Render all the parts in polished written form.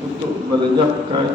untuk melenyapkan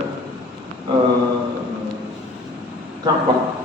Kaabah.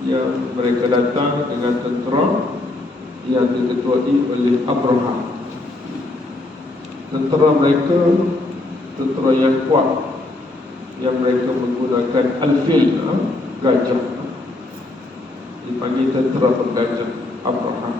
Yang mereka datang dengan tentera yang diketuai oleh Abraha. Tentera mereka tentera yang kuat, yang mereka menggunakan al-fil, gajah, dipanggil tentera bergajah, Abraha.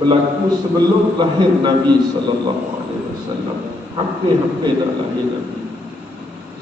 Berlaku sebelum lahir Nabi sallallahu alaihi wasallam. Hampir dah lahir Nabi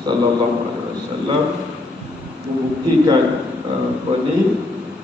sallallahu alaihi wasallam, membuktikan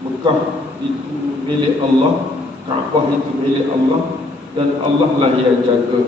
Mekah itu milik Allah, Kaabah itu milik Allah, dan Allah lah yang jaga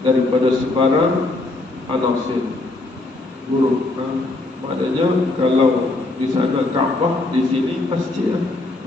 daripada sebarang anasir buruk. Maknanya kalau di sana Kaabah, di sini pasti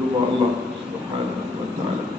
rumah Allah Subhanahu wa taala.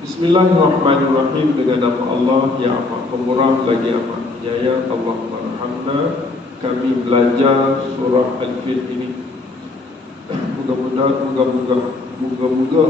Bismillahirrahmanirrahim. Dengan nama Allah yang amat pemurah lagi amat penyayang. Allahumma rahmna. Kami belajar surah Al-Fil ini. Moga-moga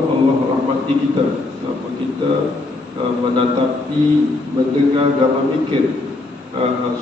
Allah rahmati kita selama kita menatapi, mendengar dan memikir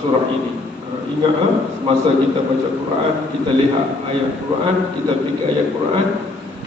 surah ini. Ingat, semasa kita baca Quran, kita lihat ayat Quran, kita fikir ayat Quran,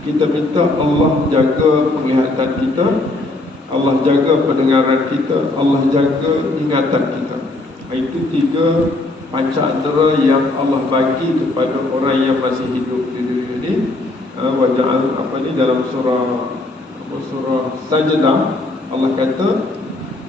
kita minta Allah jaga penglihatan kita, Allah jaga pendengaran kita, Allah jaga ingatan kita. Itu 3 panca indera yang Allah bagi kepada orang yang masih hidup di dunia ini. Waja'al dalam surah Sajdah Allah kata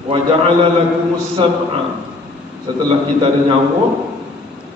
waja'ala lakumus sam'a. Setelah kita ada nyawa,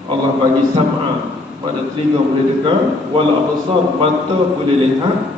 Allah bagi sam'a, pada telinga boleh dengar, wal absar, mata boleh lihat,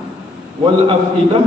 wal afidah,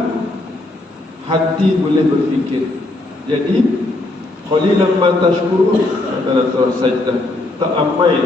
hati boleh berfikir. Jadi qalilan ma tashkurun, dalam surah Sajdah. Tak ramai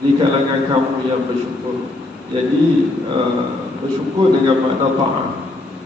di kalangan kamu yang bersyukur. Jadi bersyukur dengan makna ta'at,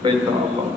perintah Allah.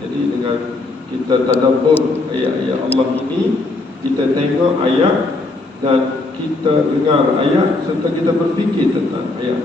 Jadi dengan kita tadabbur ayat-ayat Allah ini, kita tengok ayat dan kita dengar ayat serta kita berfikir tentang ayat.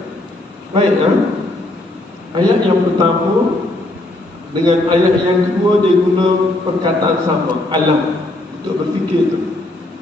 Baik, ayat yang pertama dengan ayat yang kedua dia guna perkataan sama, alam, untuk berfikir tu.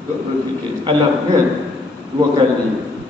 Untuk berfikir, alam kan, 2 kali.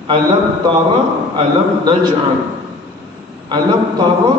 Alam tara, alam naj'al. Alam tara,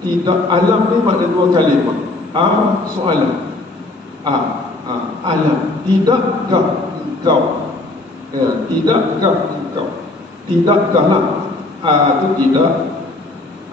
tidak, alam ni makna 2 kalimah. Soalan. Alam, tidakkah engkau? Tidakkah engkau? Tidakkah itu tidak.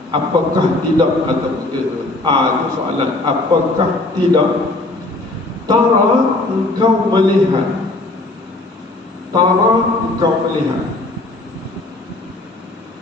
Apakah tidak atau itu? Itu soalan. Apakah tidak? Tara, engkau melihat. Tara, engkau melihat.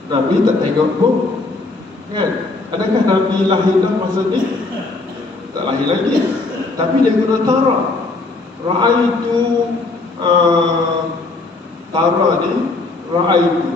Nabi tak tengok pun, kan? Adakah Nabi lahir dah masa ni? Tak lahir lagi. Tapi dia guna tara. Ra'aitu, tara ni, ra'aitu,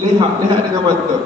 lihat dengan mata.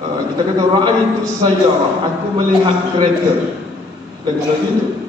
Kita kata ra'aitu sayyarah, aku melihat kereta. Kita kata gitu.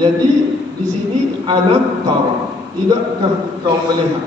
Jadi di sini alam tara, tidakkah kau melihat?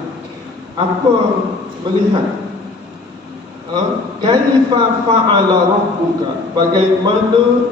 Apa melihat? Kaifa fa'ala rabbuka, bagaimana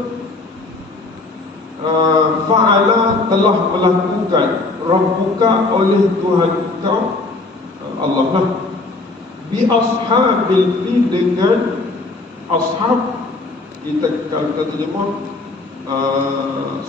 fa'ala telah melakukan, rabbuka oleh Tuhan kau, Allah lah, bi ashabil fil, dengan ashab. Kita kalau kita terjemah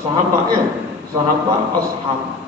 sahabat kan, sahabat ashab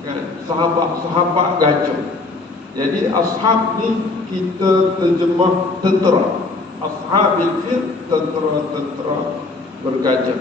kan, sahabat gajah. Jadi ashab ni kita terjemah tentera, ashabil fil, tentera bergajah,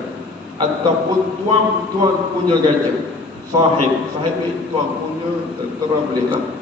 ataupun tuan punya gajah. Sahib ni tuan punya tentera, bolehlah.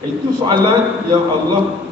Itu soalan yang Allah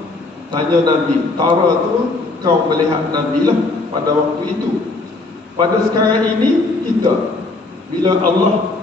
tanya Nabi. Tara tu, kau melihat Nabi lah pada waktu itu. Pada sekarang ini kita, bila Allah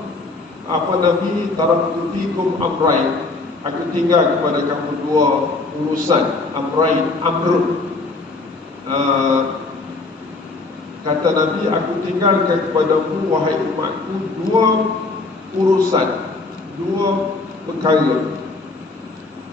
Nabi taraktu fikum amrain, aku tinggal kepada kamu 2 urusan. Amrain, amrun. Kata Nabi, aku tinggalkan kepadamu wahai umatku 2 urusan, 2 perkara.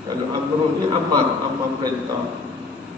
Kalau amrun ni amar perintah,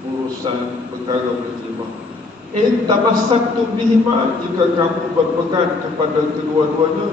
urusan, perkara, berjimah. In tamassaktum bihima, jika kamu berpegang kepada kedua-duanya,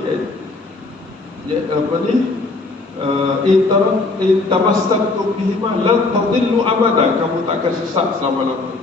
in tamassaktum bihima lan tadillu abada, kamu tak akan sesat selama-lamanya.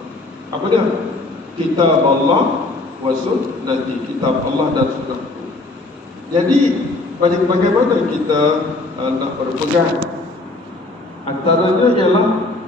Apa dia? Kitab Allah wa sunnati, kitab Allah dan sunnah. Jadi bagaimana kita nak berpegang? Antaranya ialah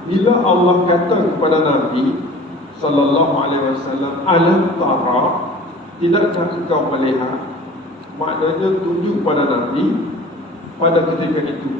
bila Allah kata kepada Nabi sallallahu alaihi wasallam, alam tara, tidakkah engkau melihat? Maknanya tunjuk pada Nabi pada ketika itu.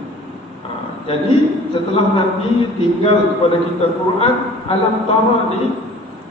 Jadi setelah Nabi tinggal kepada kita Quran, alam tara ni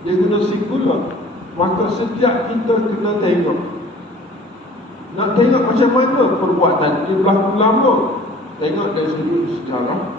dia guna singular. Maka setiap kita kena tengok. Nak tengok macam mana perbuatan dia berlaku lama. Tengok dari sudut sejarah,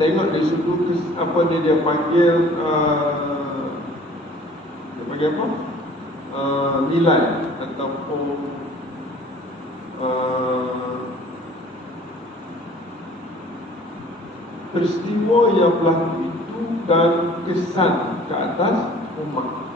tengok dari sudut apa dia panggil apa? Nilai ataupun peristiwa yang berlaku itu dan kesan ke atas umat,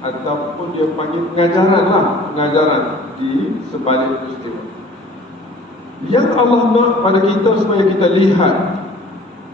ataupun dia panggil pengajaran di sebalik peristiwa. Yang Allah nak pada kita supaya kita lihat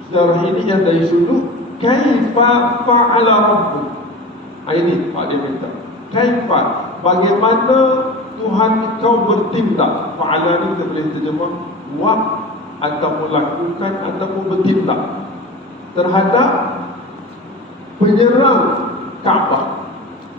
sejarah ini yang dari sudut kaifa fa'ala rabbuk. Ini Pak dia minta, kaifa, bagaimana Tuhan kau bertindak. Fa'ala ni kita boleh terjemah buat ataupun lakukan ataupun bertindak terhadap penyerang Kaabah.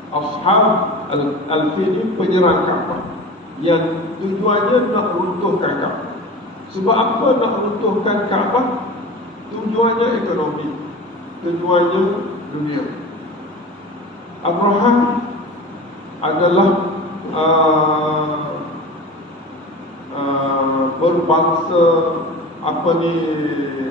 Ashab al-Fil, penyerang Kaabah, yang tujuannya nak runtuhkan Kaabah. Sebab apa nak runtuhkan Kaabah? Tujuannya ekonomi, tujuannya dunia. Abraham adalah berbangsa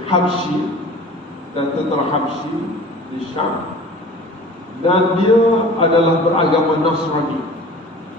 Habsyi dan tentera Habsyi di Syam, dan dia adalah beragama Nasrani.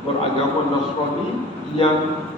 Beragama Nasrani yang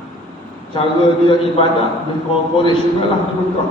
cara dia ibadat di kaum Quraisy adalah di Mekah.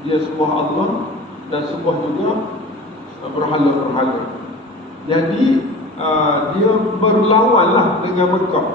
Dia sembah Allah dan sembah juga berhala-berhala. Jadi dia berlawanlah dengan Mekah.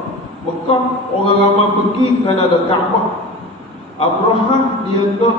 Mekah orang ramai pergi kerana ada Kaabah. Abraham dia nak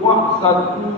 buat satu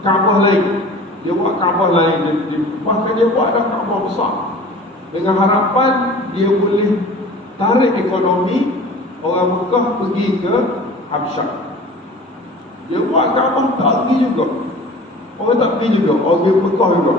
Kaabah lain. Dia buat Kaabah lain, bahkan dia buat ada Kaabah besar, dengan harapan dia boleh tarik ekonomi orang Mekah pergi ke Habsyah. Dia buat Kaabah tak pergi juga, orang tak pergi juga, orang pergi Mekah juga.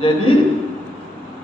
Jadi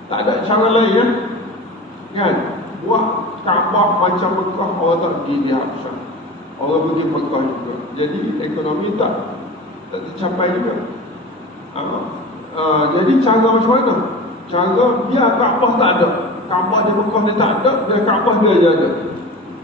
tak ada cara lain kan? Buat Kaabah macam Mekah, orang tak pergi di Habsyah, orang pergi Mekah juga. Jadi ekonomi tak tercapai juga. Jadi cara macam mana? Cara biar Kaabah tak ada, Kaabah di Mekah ni tak ada, biar Kaabah dia je ada.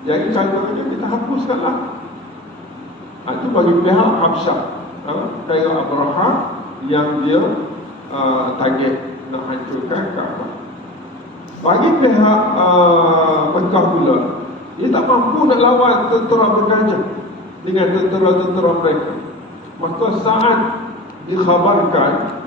Jadi caranya kita hapuskanlah. Itu bagi pihak Habsyah, kayak Abraham yang dia target nak hancurkan Kaabah. Bagi pihak Mekah pula, dia tak mampu nak lawan tentera bergajah dengan tentera-tentera mereka. Maka saat dikhabarkan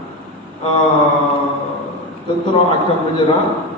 tentera akan menyerang,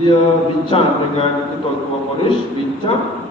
dia bincang dengan ketua-ketua Quraisy, bincang,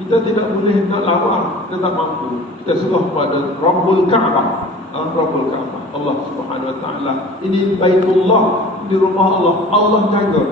kita tidak boleh nak lawan, kita tak mampu. Kita serah pada Rabbul Kaabah, Rabbul Kaabah, Allah Subhanahu Wa Taala. Ini Baitullah, di rumah Allah, Allah jaga,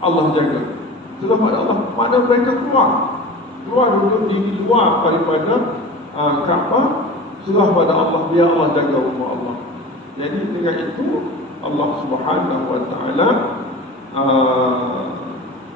Allah jaga. Serah pada Allah. Mana mereka keluar duduk di luar daripada Kaabah, serah pada Allah, biar Allah jaga rumah Allah. Jadi dengan itu Allah Subhanahu Wa Taala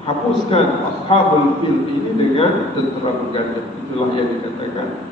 hapuskan Ashabul Fil ini dengan tentera bergajah. Itulah yang dikatakan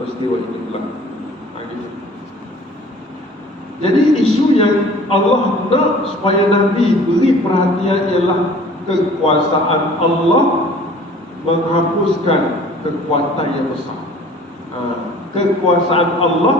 peristiwa ini berlaku. Gitu. Jadi isu yang Allah nak supaya Nabi beri perhatian ialah kekuasaan Allah menghapuskan kekuatan yang besar. Kekuasaan Allah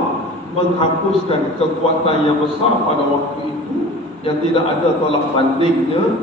menghapuskan kekuatan yang besar pada waktu itu, yang tidak ada tolak bandingnya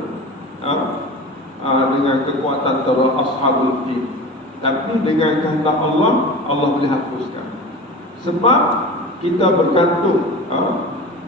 dengan kekuatan tentera Ashabul Fil. Tapi dengan kehendak Allah, Allah boleh hapuskan. Sebab kita bergantung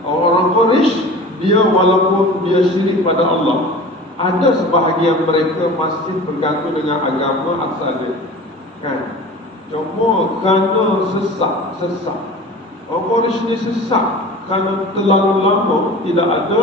Orang Quraisy, dia walaupun dia syirik pada Allah, ada sebahagian mereka masih bergantung dengan agama asal dia, kan? Cuma kerana sesak. Orang Quraisy ni sesak kerana terlalu lama tidak ada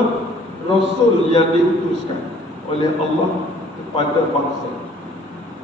Rasul yang diutuskan oleh Allah kepada bangsa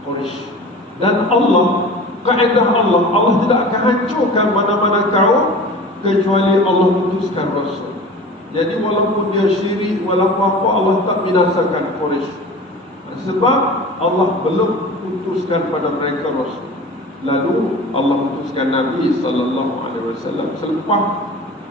Quraisy. Dan Allah, kaedah Allah tidak akan hancurkan mana-mana kaum kecuali Allah utuskan Rasul. Jadi walaupun dia syirik, walaupun apa, Allah tak binasakan Quraisy, sebab Allah belum utuskan pada mereka Rasul. Lalu Allah utuskan Nabi SAW selepas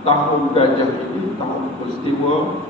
tahun Dajjal ini, tahun peristiwa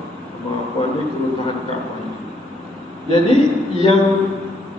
kerusakan Kaabah. Jadi yang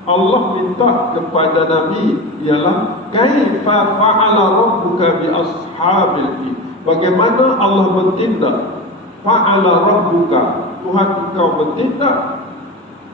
Allah minta kepada Nabi ialah kaifa fa'ala rabbuka bi ashabil fil. Bagaimana Allah bertindak? Fa'ala rabbuka, Tuhan kau bertindak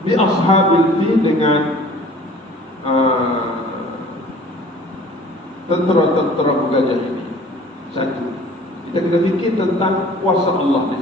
bi ashabil fil dengan tentera-tentera bergajah ini. Satu, kita kena fikir tentang kuasa Allah ni.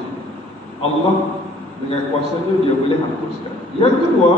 Allah dengan kuasanya dia boleh hapuskan. Yang kedua,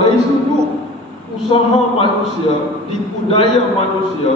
dari sudut usaha manusia, tipu daya manusia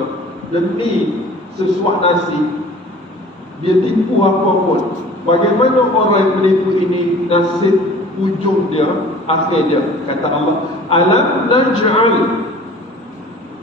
demi sesuap nasib, dia tipu apapun. Bagaimana orang yang menipu ini nasib ujung dia, akhir dia? Kata Allah, alam naj'al,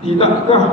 tidakkah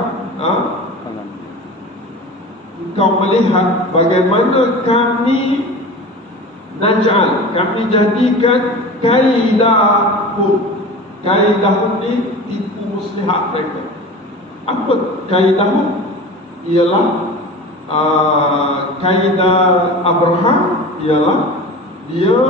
engkau melihat bagaimana kami naj'al, kami jadikan kaidahum. Kaidahum ni tipu muslihat mereka. Apa kaidahum? Ialah kaidah Abraham ialah dia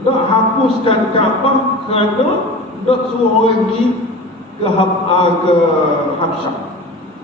nak hapuskan Kaabah kerana nak suruh orang pergi ke Habsyah,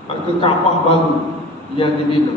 ke Kaabah baru yang dibina.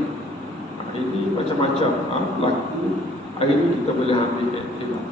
Ini macam-macam berlaku. Hari ini kita boleh ambil iktibar.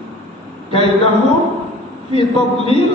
Kaidahum fi tadlil,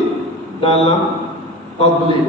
dalam tadlil.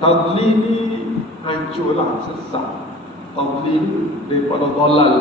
Tadlil ni hancurlah, sesat. Tadlil daripada dalal.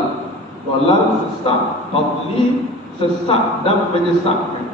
Dalal sesat. Tadlil sesat dan menyesatkan.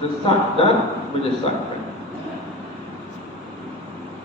Sesat dan menyesatkan.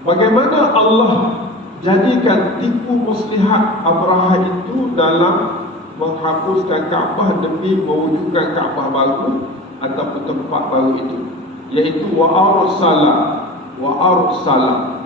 Bagaimana Allah jadikan tipu muslihat Abraha itu dalam menghapuskan Kaabah demi mewujudkan Kaabah baru ataupun tempat baru itu, iaitu wa arsala,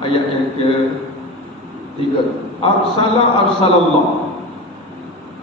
ayat yang ke-3. Arsalallah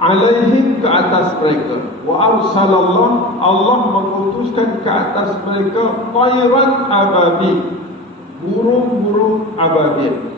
alaihim, ke atas mereka. Wa arsalallah, Allah mengutuskan ke atas mereka tayran ababil, burung-burung ababil.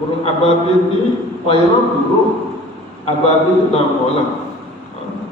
Burung ababil ni, tayran burung, ababil nama lah,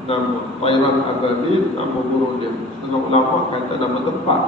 nama tayran ababil, nama burung dia. Setengah ulama kata nama tempat,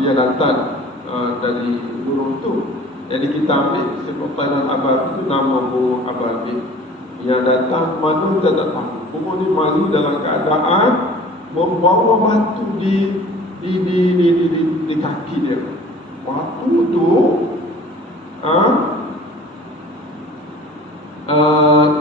dia datang dari burung tu. Jadi kita ambil sebab tayran ababil itu nama burung ababil. Yang datang mana kita tak tahu. Burung ni mari dalam keadaan membawa batu di kaki dia. Batu tu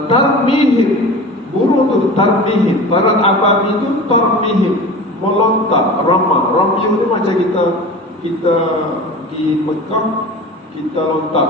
tarmihim, burung tu tarmihim, tayran ababil itu tarmihim, melontar, ramah. Ramih ni macam kita di Mekah, kita lontar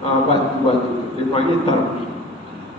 batu-batu, dia panggil tarmih.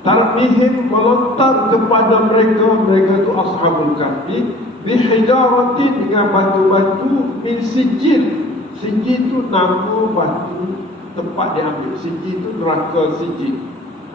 Tarmihim, melontar kepada mereka tu ashabul kahfi, bihijaratin, dengan batu-batu, min sijil. Sijil tu nama batu tempat diambil. Sijil tu neraka sijil,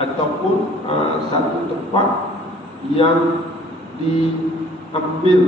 ataupun satu tempat yang diambil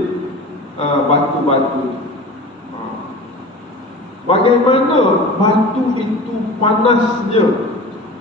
batu-batu. Bagaimana batu itu panasnya?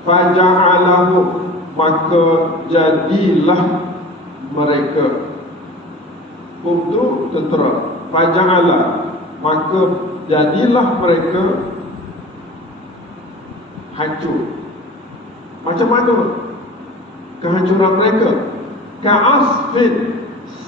Faja'alahu, maka jadilah mereka. Untuk tentera. Faja'ala, maka jadilah mereka hancur. Macam mana kehancuran mereka? Ka'asfin,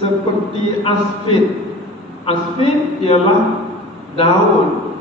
seperti asfin. Asfin ialah daun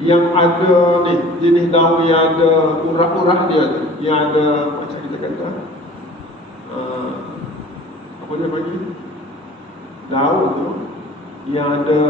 yang ada ni, jenis daun yang ada urat-urat dia tu, yang ada macam kita kata uh, apa dia panggil, daun tu yang ada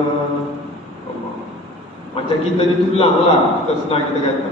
macam kita ni tulang lah, kita senang kita kata.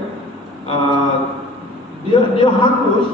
Dia hangus,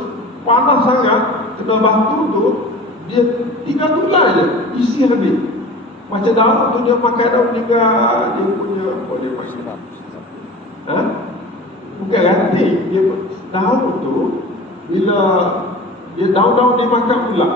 panas sangat, kena batu tu, dia tinggal tulang je, isi habis. Macam daun tu dia makan daun tinggal, dia punya apa dia panggil, bukan ranting, dia daun tu bila dia daun-daun dia makan pula.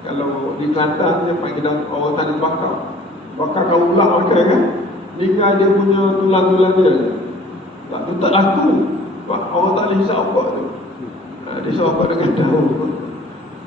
Kalau di Kelantan dia panggil daun orang tadi bakar kau ulang makan kan, tinggal dia punya tulang-tulang dia. Tak tu tak laku, orang tak boleh hisap apa tu. Dia hisap apa dengan daun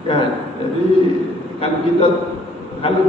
kan. Jadi kalau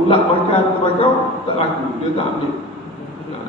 ulat makan tembakau tak laku, dia tak ambil.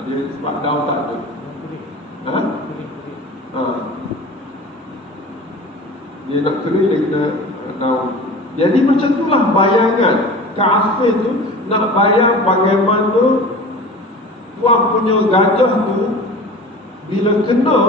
Dia sebab daun tak ada. Dia nak kering, dia kena daun. Jadi macam itulah bayangan kafir tu, nak bayang bagaimana tuan punya gajah tu bila kena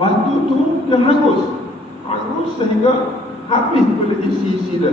batu tu dia hangus sehingga habis boleh isi dia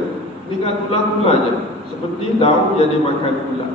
dengan tulang-tulang je, seperti daun yang dimakan pula.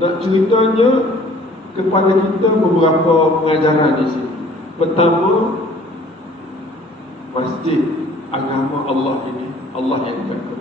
Nak ceritanya kepada kita beberapa pengajaran di sini. Pertama, masjid agama Allah ini, Allah yang jaga,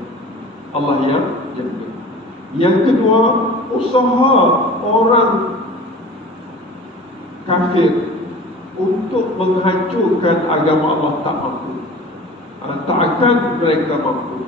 Allah yang jaga. Yang kedua, usaha orang kafir untuk menghancurkan agama Allah tak mampu. Tak akan mereka mampu.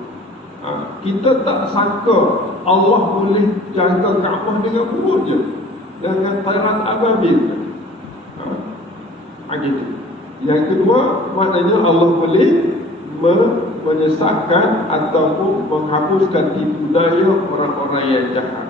Kita tak sangka Allah boleh jaga Kaabah dengan buruk je, dengan tayran ababil. Gitu. Yang kedua, maknanya Allah boleh menyesatkan ataupun menghapuskan tipu daya orang-orang yang jahat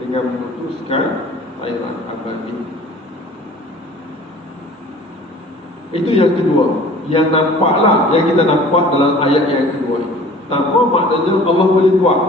dengan memutuskan tayran ababil. Itu yang kedua, yang nampaklah, yang kita nampak dalam ayat yang kedua itu. Pertama, maknanya Allah boleh buat,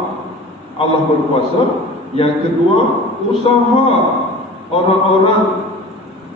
Allah berkuasa. Yang kedua, usaha orang-orang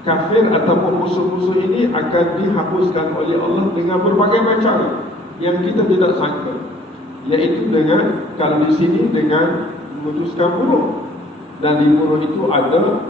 kafir ataupun musuh-musuh ini akan dihapuskan oleh Allah dengan berbagai macam yang kita tidak sangka. Iaitu dengan, kalau di sini dengan memutuskan buruh, dan di buruh itu ada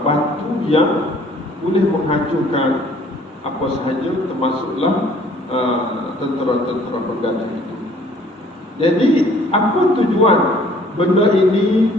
batu yang boleh menghancurkan apa sahaja, termasuklah tentera-tentera bergajah itu. Jadi apa tujuan benda ini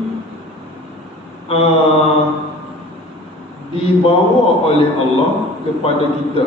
dibawa oleh Allah kepada kita?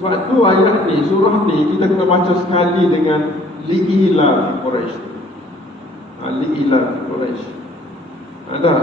Sebab tu ayat ni, surah ni kita kena baca sekali dengan li'ila Quraisy. Li'ila Quraisy. Ada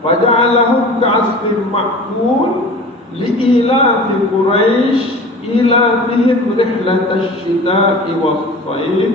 faja'alahum ka'asfin ma'kul li'ila fi Quraisy ila bihim rihlatash shita'i was-sayf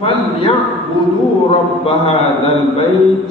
falyabudu rabb hadzal bait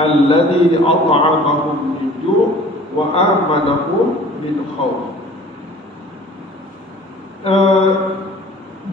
alladhi at'amahum min ju' wa amanahum min khawf.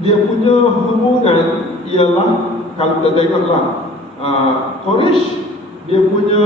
Dia punya hubungan ialah, kalau kita tengoklah, Quraisy dia punya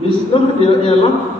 bisnes dia ialah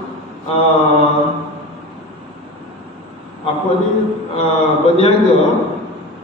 berniaga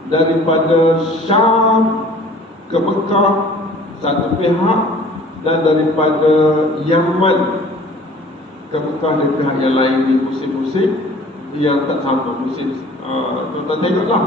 daripada Syam ke Mekah satu pihak, dan daripada Yaman ke Mekah dari pihak yang lain di musim-musim yang tak sama. Musim tuan-tuan tengoklah,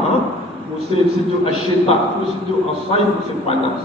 musim sejuk asyita, sejuk asai, musim panas.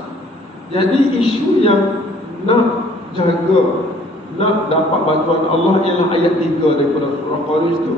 Jadi isu yang nak jaga, nak dapat bantuan Allah ialah ayat 3 daripada surah Quraisy tu.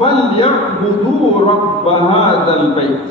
Falyabudu rabb hadzal bait.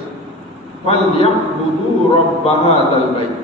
Falyabudu rabb hadzal bait.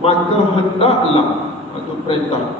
Maka hendaklah, itu perintah.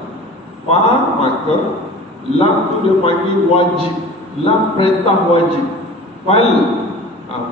Maka lam tu dia panggil wajib. Lam perintah wajib.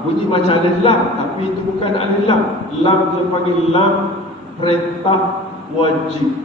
Bunyi macam alif lam, tapi itu bukan alif lam. Lam dia panggil lam perintah wajib.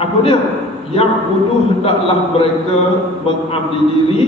Apa dia? Yang bunuh hendaklah mereka mengabdi diri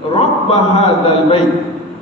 Rabb hadzal bait,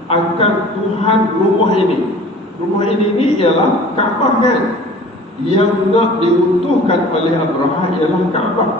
akan Tuhan rumah ini. Rumah ini ialah Kaabah kan. Yang nak diutuhkan oleh Abraha ialah Kaabah.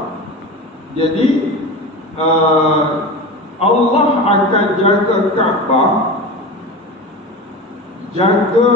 Jadi Allah akan jaga Kaabah jaga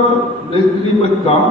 negeri Mekah,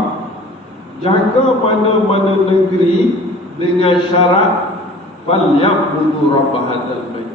jaga mana-mana negeri dengan syarat falyabudu rabb hadzal bait.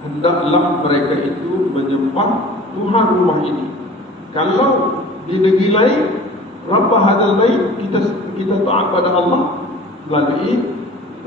Hendaklah mereka itu menyembah Tuhan rumah ini. Kalau di negeri lain rabb hadzal bait, kita taat pada Allah melalui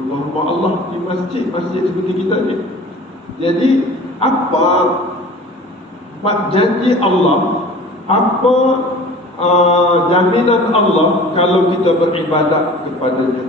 rumah Allah di masjid seperti kita ni. Jadi apa janji Allah, apa jaminan Allah kalau kita beribadat kepadanya?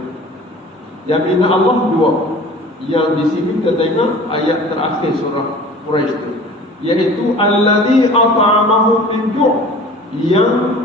Jaminan Allah dua. Yang di sini kita tengok ayat terakhir surah Quraisy itu, iaitu allazi at'amahum min ju', yang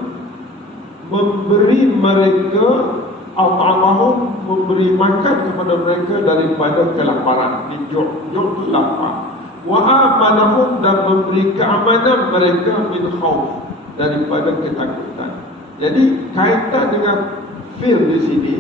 memberi mereka, at'amahum, memberi makan kepada mereka daripada kelaparan. Min ju', ju' lapar. Wa amanahum, dan memberi keamanan mereka min khauf, daripada ketakutan. Jadi kaitan dengan fil di sini,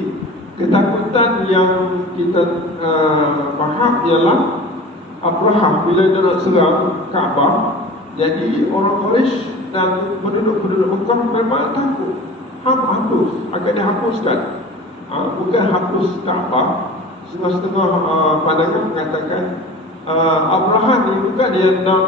ketakutan yang kita faham ialah Abraham bila dia nak serang Kaabah. Jadi orang Quraisy dan penduduk-penduduk Mekah memang takut. Hapus, akan dihapuskan. Bukan hapus Kaabah. Setengah-setengah pandangan mengatakan Abraham ni bukan dia nak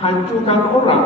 hancurkan orang,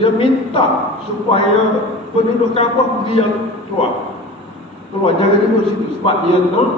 dia minta supaya penduduk Kaabah dia keluar, jangan duduk situ, sebab dia nak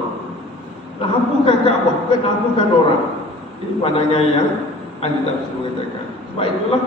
hapuskan Kaabah, bukan hapuskan orang. Ini pandangan yang ahli tafsir mengatakan. Sebab itulah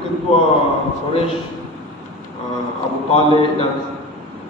ketua Quraisy, Abu Talib dan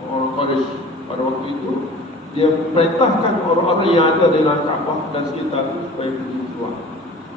orang Quraisy pada waktu itu, dia perintahkan orang-orang yang ada di dalam Kaabah dan sekitar itu supaya pergi keluar,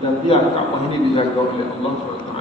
dan biar Kaabah ini dijaga oleh Allah SWT.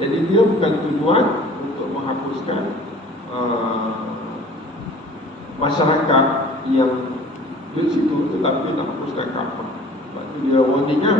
Jadi dia bukan tujuan untuk menghapuskan masyarakat yang di situ, tetapi nak hapuskan Kaabah. Sebab itu dia warningnya,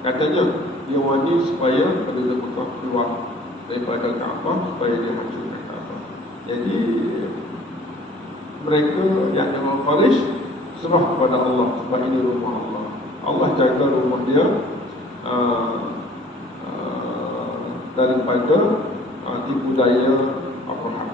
katanya dia warning supaya penduduk Mekah keluar daripada Kaabah, supaya dia hancurkan Kaabah. Jadi mereka yang dengan Quraisy serah kepada Allah, sebab ini rumah Allah. Allah jaga rumah dia daripada tipu daya Abraham.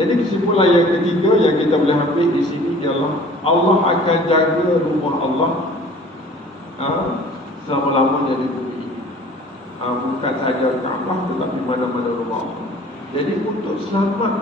Jadi kesimpulan yang ketiga yang kita boleh ambil di sini ialah Allah akan jaga rumah Allah selama-lamanya di bumi ini. Bukan sahaja Kaabah, tetapi mana-mana rumah Allah. Jadi untuk selamat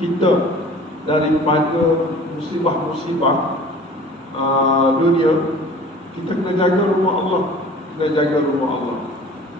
kita daripada musibah-musibah dunia, kita kena jaga rumah Allah.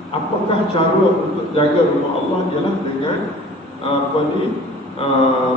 Apakah cara untuk jaga rumah Allah? Ialah dengan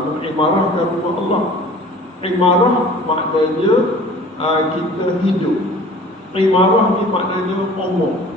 mengimarahkan rumah Allah. Imarah maknanya kita hidup. Imarah ni maknanya umur.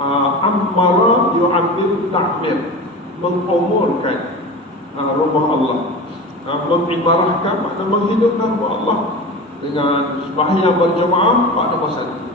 Ammara yu'amil ta'mir, mengumurkan rumah Allah. Mengimarahkan makna menghidupkan rumah Allah dengan sembahyang berjemaah pada masa itu.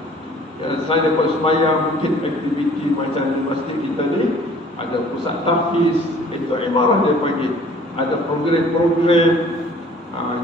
Selain daripada sembahyang, mungkin aktiviti macam di masjid kita ni, ada pusat tahfiz, itu imarah dia panggil. Ada program-program.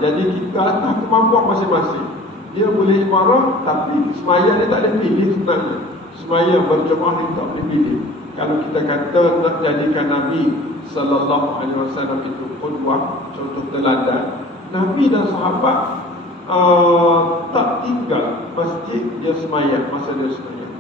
Jadi kita atas kemampuan masing-masing. Dia boleh imarah, tapi sembahyang dia tak boleh pilih sebenarnya. Sembahyang berjemaah dia tak boleh pilih. Kalau kita kata nak jadikan Nabi sallallahu alaihi wasallam itu qudwah, contoh teladan, Nabi dan sahabat tak tinggal masjid dia sembahyang, masa dia sembahyang.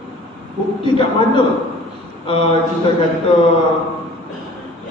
Bukti kat mana kita kata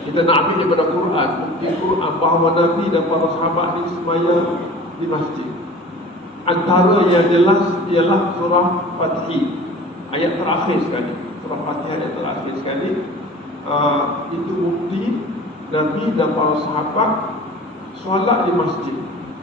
kita nak ambil daripada Quran, bukti Quran bahawa Nabi dan para sahabat ni sembahyang di masjid. Antara yang jelas ialah surah Fatih, ayat terakhir sekali. Surah Fatih ayat terakhir sekali, itu bukti Nabi dan para sahabat solat di masjid.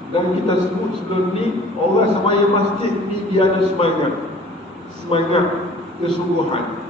Dan kita sebut sebelum ni, orang sembahyang masjid ni dia ada semangat kesungguhan,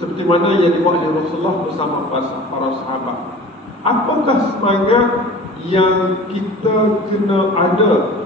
seperti mana yang dibuat oleh Rasulullah bersama para sahabat. Apakah semangat yang kita kena ada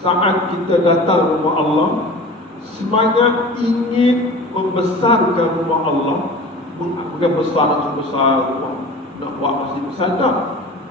saat kita datang rumah Allah? Semangat ingin membesarkan rumah Allah. Bukan besar rumah, nak buat masjid besar, tak.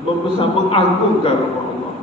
Membesar, mengagungkan rumah Allah.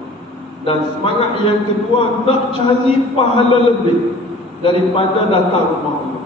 Dan semangat yang kedua, nak cari pahala lebih daripada datang rumah Allah.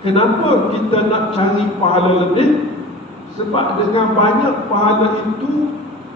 Kenapa kita nak cari pahala lebih? Sebab dengan banyak pahala itu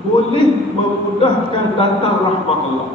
boleh memudahkan datang rahmat Allah.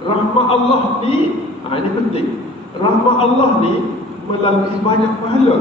Rahmat Allah ni, ini penting. Rahmat Allah ni melalui banyak pahala.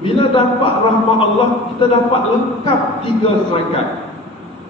Bila dapat rahmat Allah, kita dapat lengkap 3 serangkai.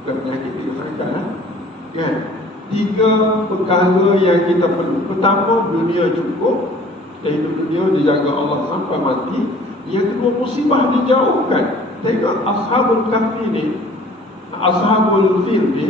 Bukan penyakit 3 serangkai kan? 3 perkara yang kita perlu. Pertama, dunia cukup. Kita hidup dunia dijaga Allah sampai mati. Yang kedua, musibah dijauhkan. Tengok Ashabul Kahfi ni, Ashabul Fil ni,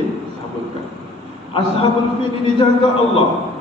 Ashabul Fil ni dijaga Allah.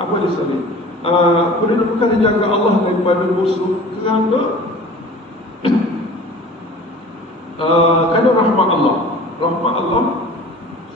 Apa dia sebut? Bukan dijaga Allah daripada musuh kerana kerana rahmat Allah. Rahmat Allah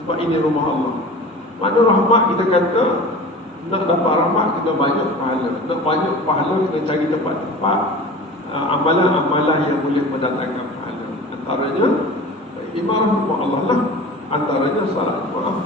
sebab ini rumah Allah. Mana rahmat kita kata nak dapat rahmat kena banyak pahala. Nak banyak pahala kena cari tempat-tempat amalan-amalan yang boleh mendatangkan pahala. Antaranya imarah rumah Allah lah. Antaranya salat jemaah.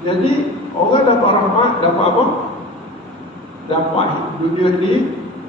Jadi orang dapat rahmat, dapat apa? Dapat dunia ni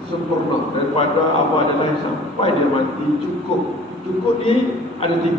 sempurna daripada apa adalah sampai dia mati cukup. Cukup ni ada 3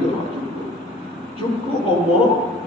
cukup umur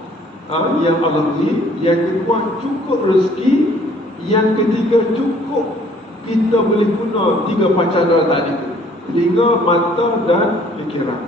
yang Allah beri. Yang kedua cukup rezeki. Yang ketiga cukup kita boleh guna 3 pancangan tadi tu, telinga, mata dan fikiran.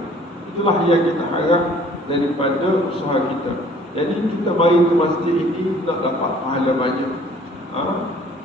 Itulah yang kita harap daripada usaha kita. Jadi kita mari ke masjid ini nak dapat pahala banyak.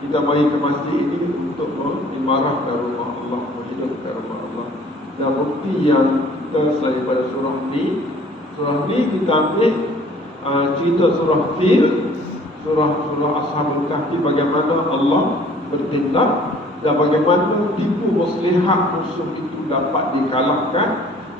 Kita mari ke masjid ini untuk mengimarahkan rumah Allah, menghidupkan rumah Allah. Dan bukti yang kita selain pada surah ni kita ambil cerita surah Fil, surah Ashabul Kahfi, bagaimana Allah bertindak dan bagaimana tipu muslihat musuh itu dapat dikalahkan.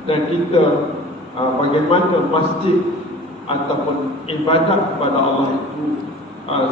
Dan kita bagaimana masjid ataupun ibadat kepada Allah itu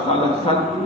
salah satu,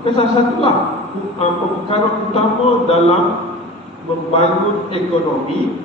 bukan salah satulah, perkara utama dalam membangun ekonomi.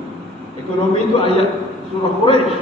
Ekonomi itu ayat surah Quraisy,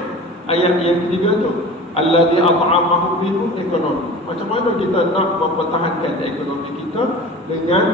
ayat yang ketiga tu, alladzi at'amahum minhum ekonomi. Macam mana kita nak mempertahankan ekonomi kita dengan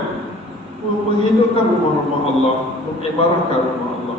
menghidupkan rumah-rumah Allah, mengimarahkan rumah Allah,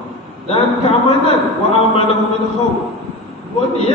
dan keamanan, wa amanahum min khawf. Buat ni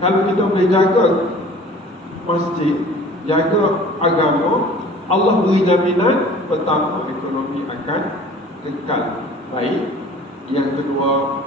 kalau kita boleh jaga masjid, jaga agama, Allah beri jaminan. Pertama, ekonomi akan kekal baik. Yang kedua,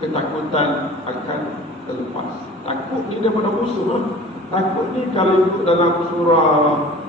ketakutan akan terlepas. Takut ni daripada musuh. Takut ni kalau ikut dalam surah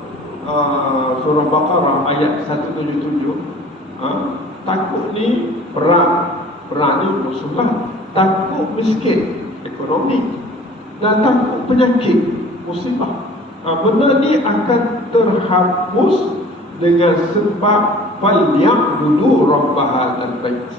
Baqarah ayat 177, takut ni perang ni musuh lah. Takut miskin, ekonomi, dan takut penyakit, musibah. Benda ni akan terhapus dengan sebab falya'budu rabb hadzal bait.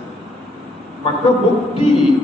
Maka bukti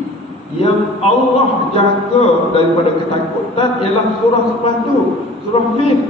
yang Allah jaga daripada ketakutan ialah surah sepatu, surah Fil.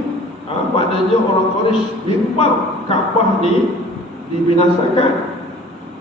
Maknanya orang Quraisy bimbang Kaabah ni dibinasakan,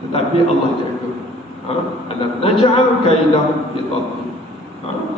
tetapi Allah jaga. Alam naj'al kaidahum fi tadlil.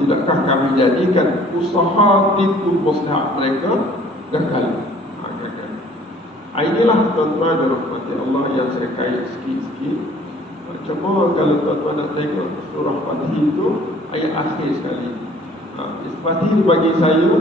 Tidakkah kami jadikan usaha tipu muslihat mereka gagal? Inilah tuan-tuan dan rahmati Allah yang saya kait sikit-sikit. Cuma kalau tuan-tuan nak tengok surah Fatih itu ayat akhir sekali. Fatih bagi saya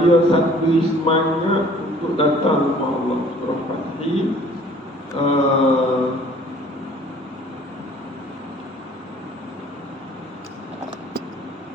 dia beri semangat untuk datang rumah Allah. Surah Fatih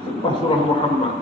lepas surah Muhammad.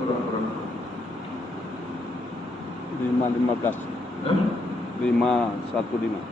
Surah berapa? 515. 515.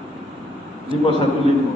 515.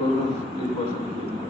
Surah 515.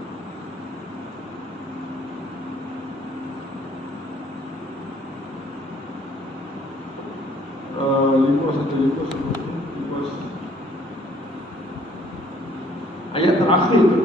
515 ayat terakhir tu.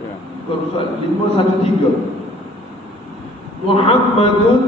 Ya. Surah 513. Muhammadun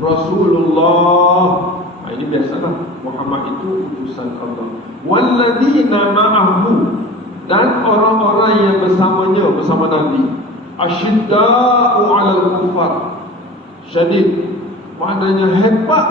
Rasulullah. Ini biasalah, Muhammad itu utusan Allah. Walladzina ma'ahu, dan orang-orang yang bersamanya, bersama Nabi. Asyidda'u 'alal kufar, syadid, maknanya hebat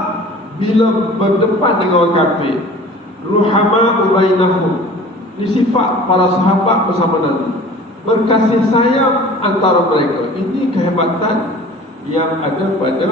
bila berdepan dengan orang kafir. ruhama'u bainahum. Ini sifat para sahabat bersama Nabi, berkasih sayang antara mereka. Ini kehebatan yang ada pada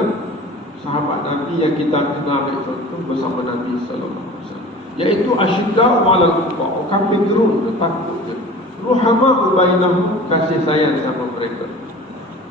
sahabat Nabi yang kita kena ambil contoh bersama Nabi sallallahu alaihi wasallam, iaitu asyidda'u 'alal kuffar, kafirun, takut dia. Ruhama'u bainahum, kasih sayang sama mereka.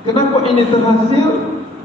Kenapa ini terhasil?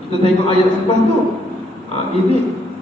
Kita tengok ayat selepas tu. Ini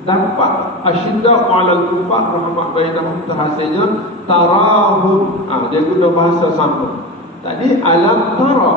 dapat asyidda'u 'alal kuffar, ruhama'u bainahum, terhasilnya tarahum. Dia guna bahasa sama. Tadi alam tara,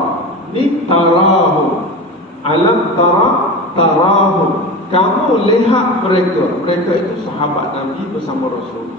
ni tarahum. Alam tara, tarahum. Kamu lihat mereka. Mereka itu sahabat Nabi bersama Rasul.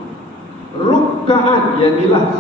Rukkaan, yang inilah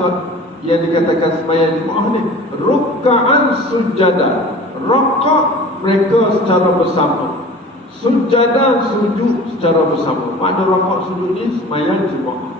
yang dikatakan sembahyang Jumaat ni. Rukkaan sujada. Rokok mereka secara bersama. Sujada, sujud secara bersama. Pada rokok sujud ni sembahyang Jumaat.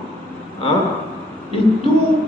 Itu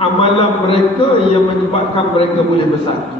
amalan mereka yang menyebabkan mereka boleh bersatu.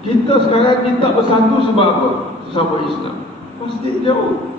Kita sekarang ni tak bersatu sebab apa? Sesama Islam. Masjid jauh.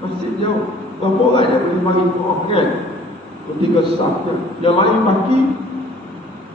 Masjid jauh. Berapa orang yang boleh bagi doa kan? Bertiga staff kan? Yang lain bagi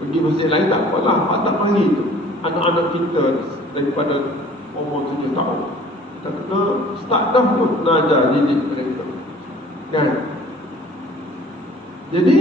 pergi masjid lain tak apalah. Tak bagi tu anak-anak kita daripada umur 7 tahun. Kita kena start dah pun mengajar didik mereka kan? Jadi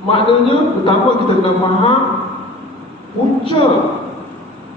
maknanya pertama kita kena faham punca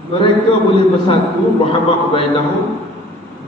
mereka boleh bersatu, Muhammad bainahum.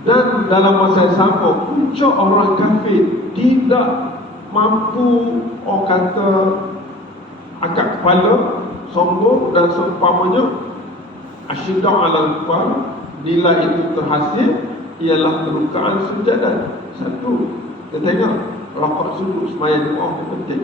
Dan dalam masa yang sama, punca orang kafir tidak mampu, orang kata, angkat kepala, sombong dan seumpamanya. Asyidda'u 'alal kuffar, nilai itu terhasil ialah kerukaan sujadan. Satu, kita tengok rakaat sujud sembahyang Jumaat itu penting.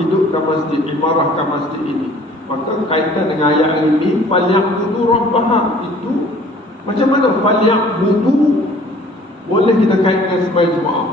Hidupkan masjid, imarahkan masjid ini. Maka kaitan dengan ayat ini, falya'budu rabbaha, itu macam mana falya'budu boleh kita kaitkan sembahyang Jumaat.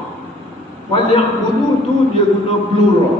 Falya'budu tu dia guna plural.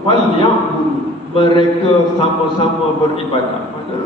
Falya'budu, mereka sama-sama beribadah pada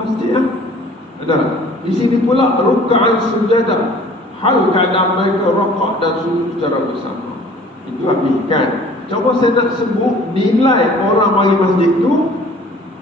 masjid. Ada di sini pula ruk'an sujadah, hal keadaan mereka rakaat dan sujud secara bersama. Itu habiskan. Coba saya nak sebut nilai orang mari masjid itu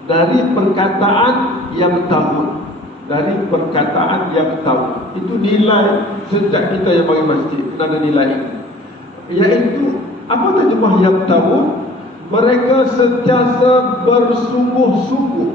dari perkataan yang tahu. Dari perkataan yang tahu. Itu nilai sejak kita yang mari masjid. Kena ada nilai ini. Iaitu, apa terjemah yang tahu? Mereka sentiasa bersungguh-sungguh,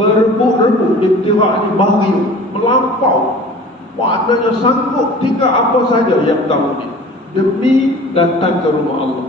berebut-rebut, ibtirak ni bari, melampau. Maknanya sanggup tinggal apa saja yang tahu ni demi datang ke rumah Allah.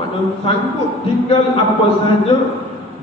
Maknanya sanggup tinggal apa saja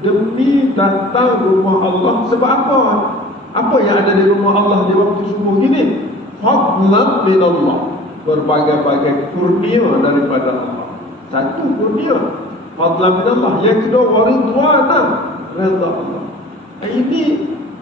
demi datang rumah Allah. Sebab apa? Apa yang ada di rumah Allah di waktu subuh ini? Fadlan min Allah, berbagai-bagai kurnia daripada Allah. Satu kurnia, fadlan min Allah. Yang kedua, waridwana, redha Allah. Ini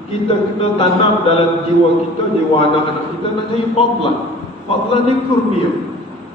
kita kena tanam dalam jiwa kita, jiwa anak-anak kita, nak cari fadlan. Fadlan ni kurnia.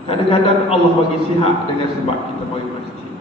Kadang-kadang Allah bagi sihat dengan sebab kita mari masjid.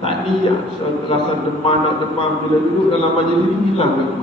Tadi yang rasa demam, nak demam, bila duduk dalam majlis ini hilang demam.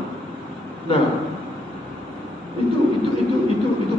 Nah, itu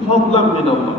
fadlan min Allah.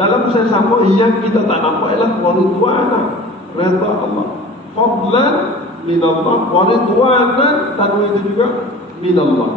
Dalam saya sama yang kita tak nampak ialah waridwana, redha Allah. Fadlan min Allah, waridwana, tanwin itu juga min Allah.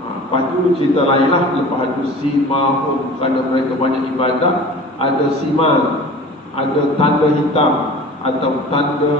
Lepas tu cerita lain lah. Lepas tu simahum, kerana mereka banyak ibadat, ada siman, ada tanda hitam atau tanda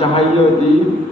cahaya di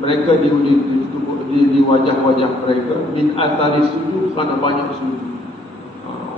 mereka di wajah-wajah mereka, min athari sujud, kerana banyak sujud.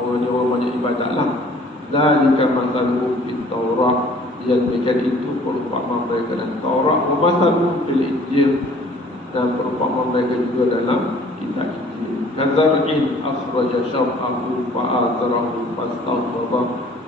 Orang banyak ibadat lah. Dzalika mathaluhum fit Taurat, yang demikian itu perumpamaan mereka dalam Taurat, wa mathaluhum fil Injil, dan perumpamaan mereka juga dalam kitab Injil. Kadzar'in akhraja syar'ahu fa'azarahu fastaghlaba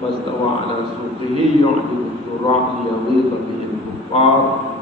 fastawa 'ala suqihi yu'jibu az-zurra' liyaghiza bihi al-kuffar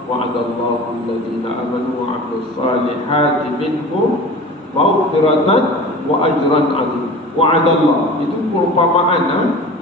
wa'adallahu alladhina amanu wa 'amilus salihati minhum maghfiratan wa ajran 'azim. Wa'adallah, itu perumpamaan.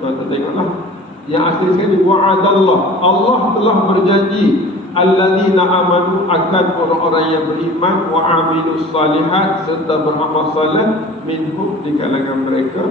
Tuan-tuan tengoklah. Yang asli sekali, wa'adallah, Allah telah berjanji alladzina amanu, akan orang-orang yang beriman, wa 'amilus salihat, serta beramal saleh, minhum, di kalangan mereka,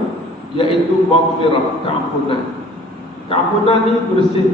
iaitu maghfirah, keampunan. Keampunan ni bersih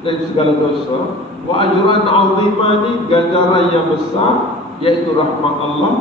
dari segala dosa. Wa ajran 'azima ni ganjaran yang besar, iaitu rahmat Allah,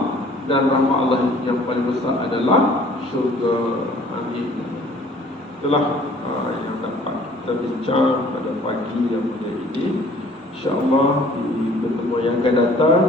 dan rahmat Allah yang paling besar adalah syurga. Amin. Itulah yang dapat kita bincang pada pagi yang mulia ini. InsyaAllah di pertemuan yang akan datang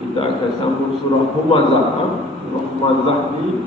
kita akan sambung surah Humazah. Surah Humazah ni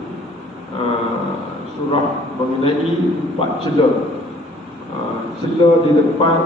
surah mengenai 4 cela. Cela di depan,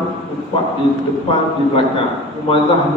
4 di depan, di belakang. Humazah.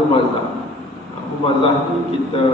Humazah ni kita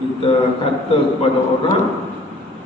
kita kata kepada orang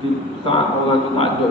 di saat orang tu tak ada.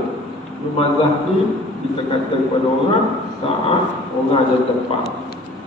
Humazah ni kita kata kepada orang saat orang ada depan,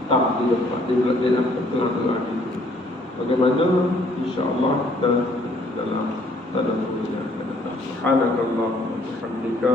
tak di depan, di dalam terang-terang itu. Bagaimana? InsyaAllah kita dalam tadabbur yang akan datang. Subhanakallahumma wa bihamdika,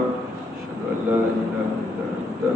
asyhadu an la ilaha illa anta,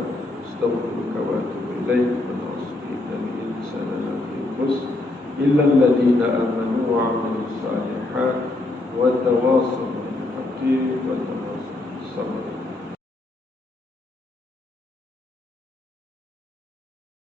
astaghfiruka wa atubu ilaik. Wa na'udzuka min insani lafi khusr illa alladhina amanu wa 'amilus salihat wa tawassaw bil haqqi wa tawassaw bis sabr.